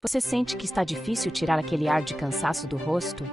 Você sente que está difícil tirar aquele ar de cansaço do rosto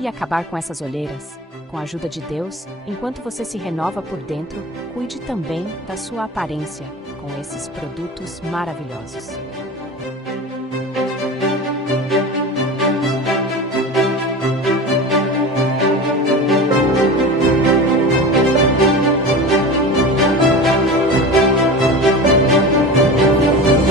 e acabar com essas olheiras? Com a ajuda de Deus, enquanto você se renova por dentro, cuide também da sua aparência com esses produtos maravilhosos.